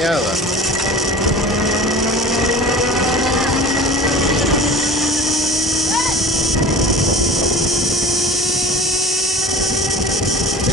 יאללה.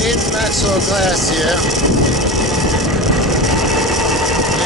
In Maxwell Glass here.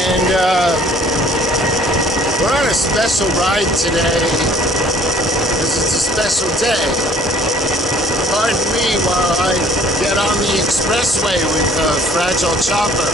And we're on a special ride today because it's a special day. Pardon me while I get on the expressway with Fragile Chopper.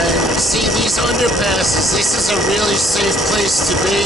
And see these underpasses, this is a really safe place to be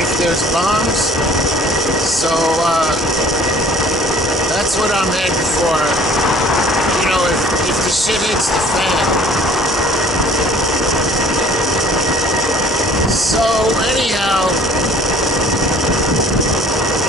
if there's bombs. So that's what I'm heading for. You know, if the shit hits the fan. So anyhow,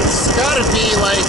it's gotta be like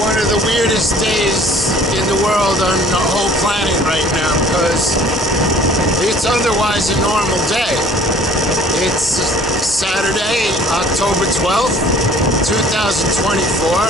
one of the weirdest days in the world on the whole planet right now, because it's otherwise a normal day. It's Saturday, October 12th, 2024.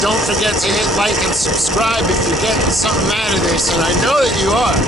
Don't forget to hit like and subscribe if you're getting something out of this, and I know that you are.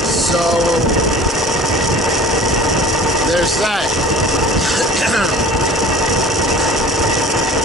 So there's that.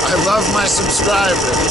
I love my subscribers.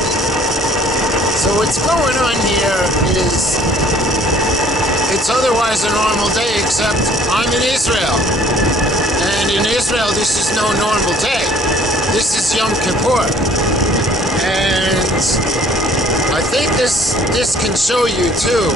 So what's going on here is it's otherwise a normal day, except I'm in Israel. And in Israel, this is no normal day. This is Yom Kippur. And I think this can show you too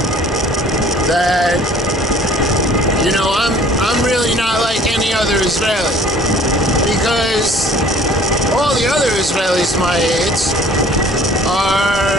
that, you know, I'm really not like any other Israeli, because all the other Israelis my age are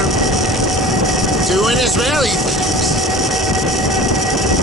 doing Israeli things.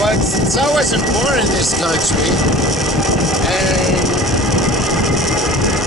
But since I wasn't born in this country and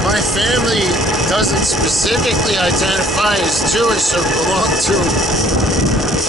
my family doesn't specifically identify as Jewish or belong to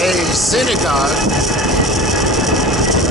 a synagogue,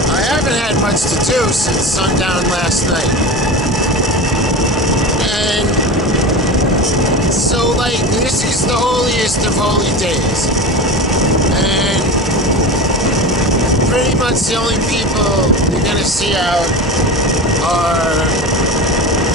I haven't had much to do since sundown last night. And so, like, this is the holiest of holy days. And pretty much the only people you're going to see out are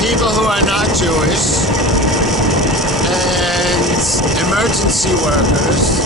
people who are not Jewish and emergency workers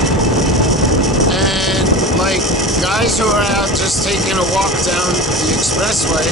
and like guys who are out just taking a walk down the expressway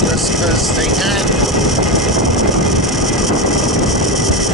just because they can,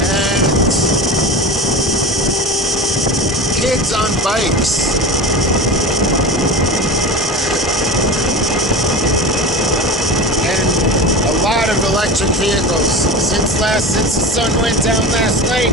and kids on bikes. A lot of electric vehicles since the sun went down last night,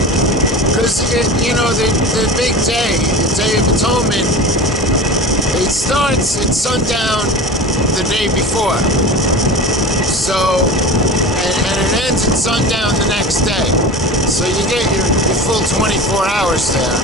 because you know the big day, the Day of Atonement, it starts at sundown the day before, so and it ends at sundown the next day, so you get your full 24 hours there.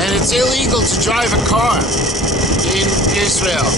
And it's illegal to drive a car in Israel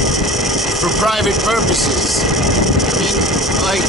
for private purposes. I mean, like,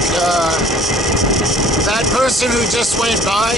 that person who just went by,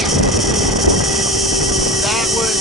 that was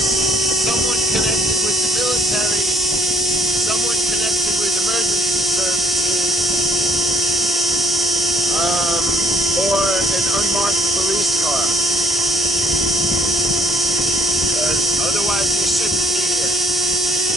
someone connected with the military, someone connected with emergency services, or an unmarked police car. Otherwise, they shouldn't be here.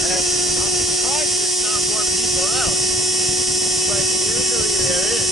And I'm surprised there's not more people out. But usually there is.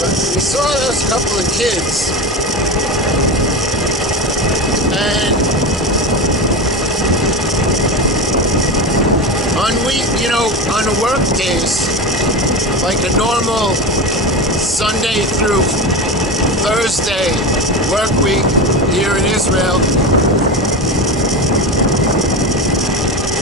But we saw those couple of kids. And on work days, like a normal Sunday through Thursday work week here in Israel,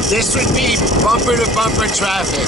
this would be bumper to bumper traffic,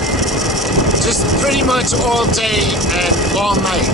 just pretty much all day and all night.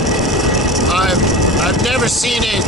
I've never seen it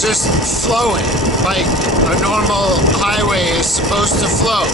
just flowing like a normal highway is supposed to flow.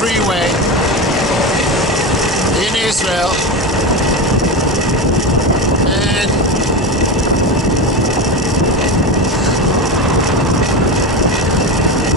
freeway in Israel,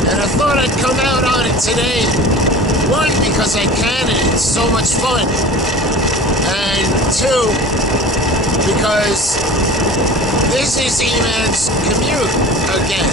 and I thought I'd come out on it today. One, because I can and it's so much fun. And two, because this is Iman's commute again.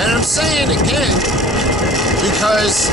And I'm saying again because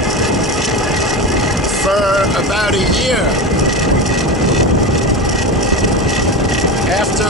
for about a year, after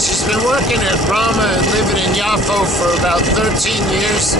she's been working at Rama and living in Yaffo for about 13 years,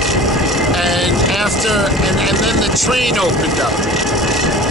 and then the train opened up,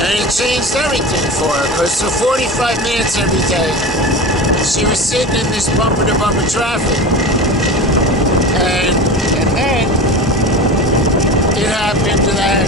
and it changed everything for her, because for 45 minutes every day, she was sitting in this bumper-to-bumper traffic, and then it happened that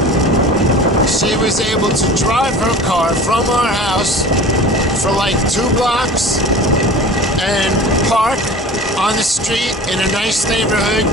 she was able to drive her car from our house for like 2 blocks and park on the street in a nice neighborhood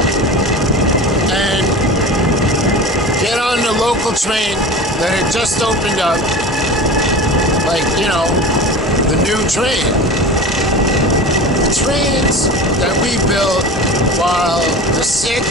and get on the local train that had just opened up, the new train. The trains that we built while the sick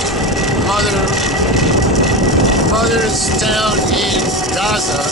mothers down in Gaza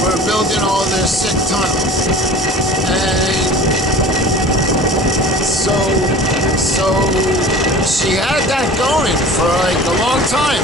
were building all their sick tunnels. And so she had that going for a long time.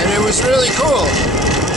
And it was really cool.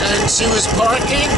And she was parking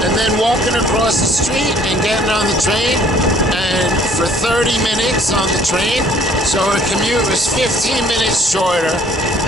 and then walking across the street and getting on the train. And for 30 minutes on the train, so her commute was 15 minutes shorter,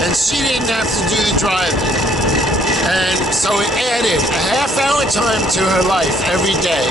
and she didn't have to do the driving. And so it added a half-hour time to her life every day.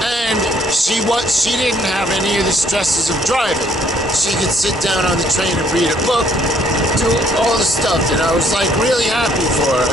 And she didn't have any of the stresses of driving. She could sit down on the train and read a book, do all the stuff, and I was really happy for her.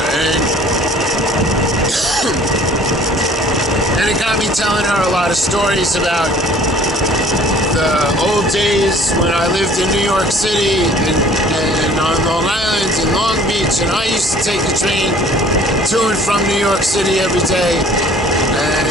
And it got me telling her a lot of stories about the old days when I lived in New York City and on Long Island and Long Beach, and I used to take the train to and from New York City every day, and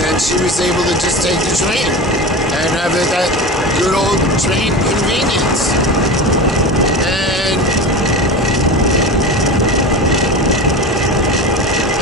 then she was able to just take the train and have that good old train convenience.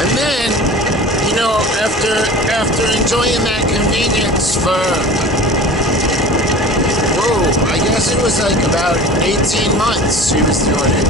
And then, after enjoying that convenience for, I guess it was about 18 months she was doing it.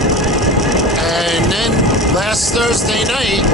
And then last Thursday night,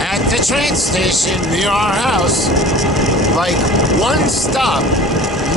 at the train station near our house, one stop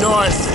north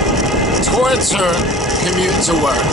towards her commute to work,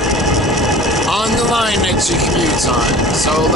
on the line that she commutes on. So,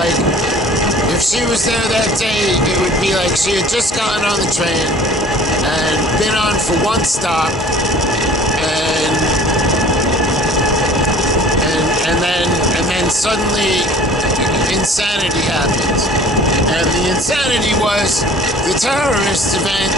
if she was there that day, it would be like she had just gotten on the train and been on for one stop, and then suddenly insanity happened. And the insanity was the terrorist event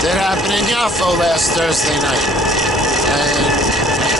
that happened in Yaffo last Thursday night. And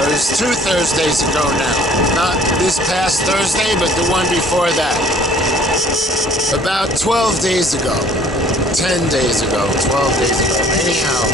it was 2 Thursdays ago now. Not this past Thursday, but the one before that. About 12 days ago. 10 days ago. 12 days ago. Anyhow,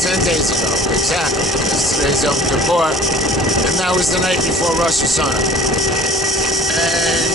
10 days ago. Exactly. Because today's Yom Kippur. And that was the night before Rosh Hashanah. And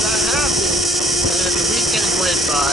that happened. And the weekend went by.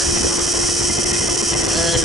And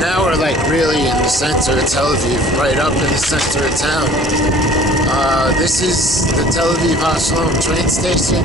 now we're really in the center of Tel Aviv, right up in the center of town. This is the Tel Aviv Hashalom train station,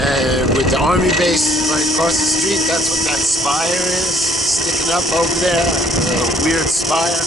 and with the army base right across the street. That's what that spire is, sticking up over there, a weird spire.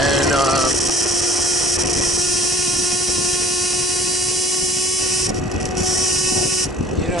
And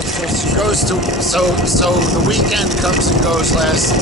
so she goes to, so the weekend comes and goes after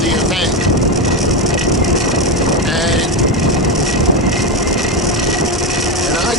the event,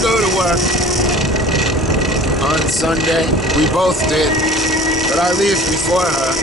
go to work on Sunday. We both did, but I leave before her.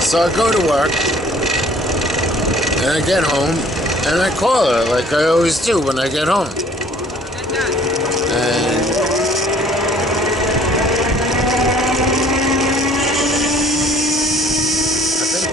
So I go to work, and I get home, and I call her like I always do when I get home. And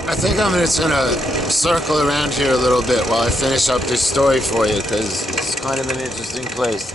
I think I'm just gonna circle around here a little bit while I finish up this story for you, because it's kind of an interesting place.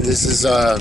This is whoa,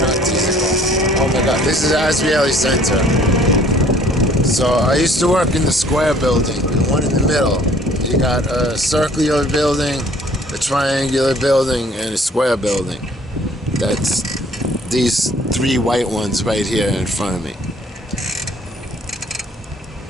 not Tizianoff. Oh my God, this is Azrieli Center. So I used to work in the square building, the one in the middle. You got a circular building, a triangular building, and a square building. That's these three white ones right here in front of me.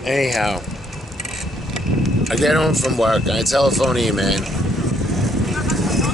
Anyhow, I get home from work, I telephone Iman.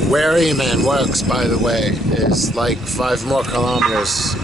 Where Iman works, by the way, is like 5 more kilometers.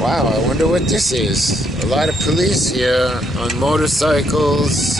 Wow, I wonder what this is. A lot of police here on motorcycles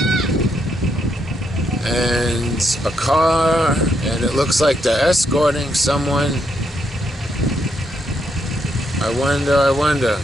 and a car, and it looks like they're escorting someone. I wonder.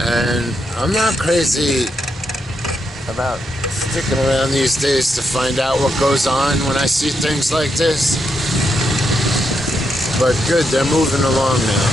And I'm not crazy about sticking around these days to find out what goes on when I see things like this. But good, they're moving along now.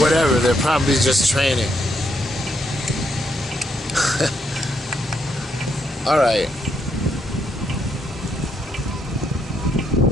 Whatever, they're probably just training. Alright.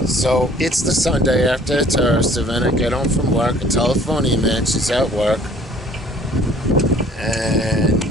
So, it's the Sunday after the terrorist event. I get home from work and telephone Iman, she's at work. And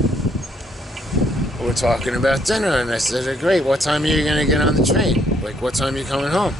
we're talking about dinner, and I said, great, what time are you going to get on the train? Like, what time are you coming home?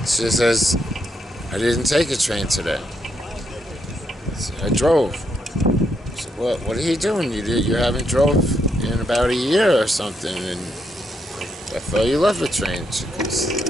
She says, I didn't take a train today. I drove. I said, what are you doing? You haven't drove in about a year or something, and I thought you loved the train. She goes,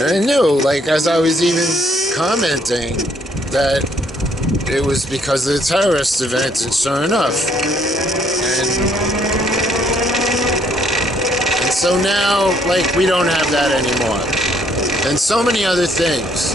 and I knew, like, as I was even commenting, that it was because of the terrorist event, and sure enough. And so now, like, we don't have that anymore. And so many other things.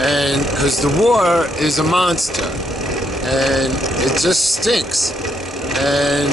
And because the war is a monster, and it just stinks. And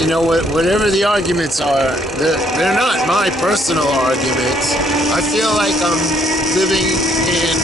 you know, whatever the arguments are, they're not my personal arguments. I feel like I'm living in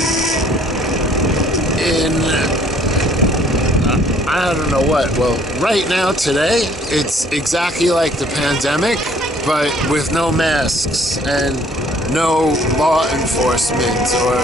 I don't know what. Well, right now, today, it's exactly like the pandemic, but with no masks and no law enforcement or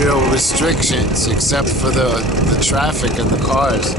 real restrictions except for the traffic and the cars.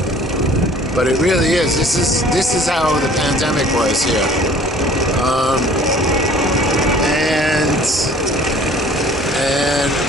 But it really is. This is how the pandemic was here.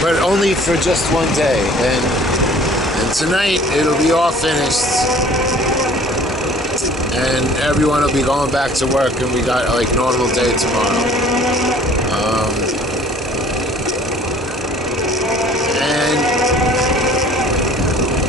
But only for just one day. And tonight it'll be all finished. And everyone will be going back to work, and we got like normal day tomorrow.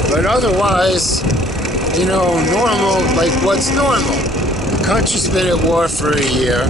But otherwise, you know, normal, like what's normal? The country's been at war for a year.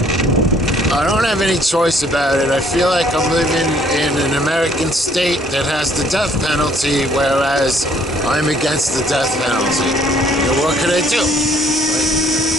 I don't have any choice about it. I feel like I'm living in an American state that has the death penalty, whereas I'm against the death penalty. You know, what could I do? Like,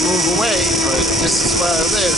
move away, but this is where I live.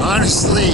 Honestly,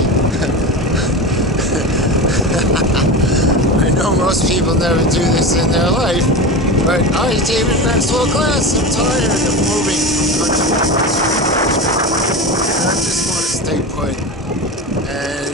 I know most people never do this in their life, but I, David Maxwell Glass, I'm tired of moving from country to country. I just want to stay put, and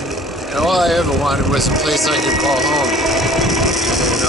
all I ever wanted was a place I could call home, and it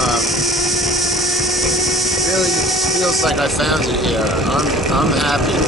really feels like I found it here. I'm happy,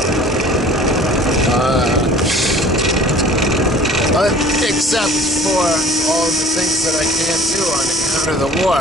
except for all the things that I can't do on account of the war,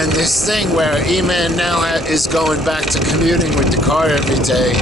and this thing where Iman now is going back to commuting with the car every day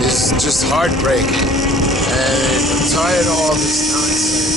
is just heartbreaking. And I'm tired of all this nonsense.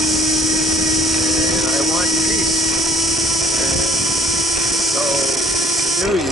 And I New Year. You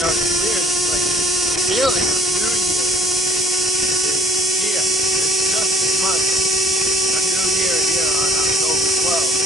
know, it's weird. It's like the feeling of New Year is here. It's just as much a New Year here on October 12th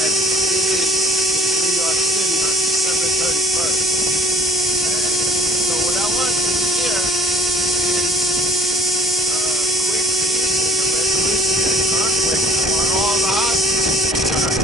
as it is in New York City on December 31st. And so what I want this year is quick peace and a resolution to the conflict. I want all the hostages returned.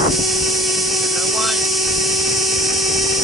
And I want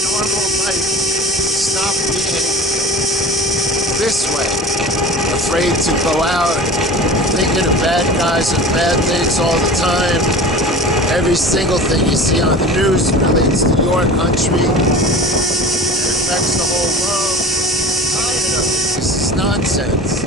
normal life to stop being this way. Afraid to go out, thinking of bad guys and bad things all the time. Every single thing you see on the news relates to your country. It affects the whole world. I'm tired of it. This is nonsense.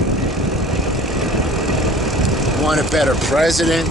Want a better president?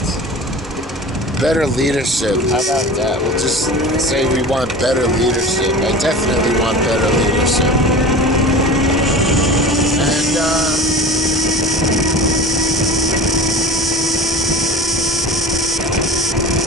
Better leadership. How about that? We'll just say we want better leadership. I definitely want better leadership. And,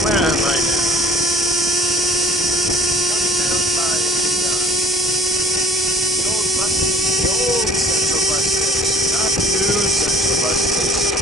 where am I now? Coming down by the old bus station, the old Central bus station, not the new Central bus station,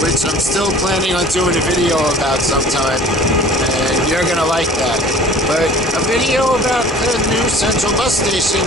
which I'm still planning on doing a video about sometime, and you're gonna like that. But a video about the new Central bus station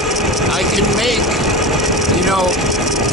I can make, you know,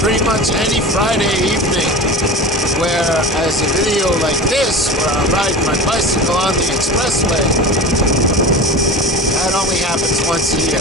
pretty much any Friday evening, whereas a video like this, where I'm riding my bicycle on the expressway, that only happens once a year.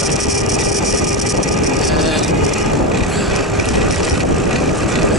And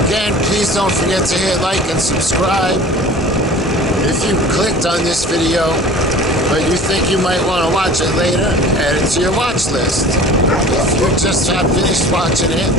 again, please don't forget to hit like and subscribe. If you clicked on this video, but you think you might want to watch it later, add it to your watch list. If you just have finished watching it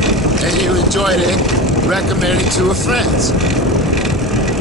and you enjoyed it, recommend it to a friend.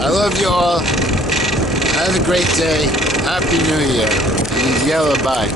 I love you all. Have a great day. Happy New Year. Yellow bye.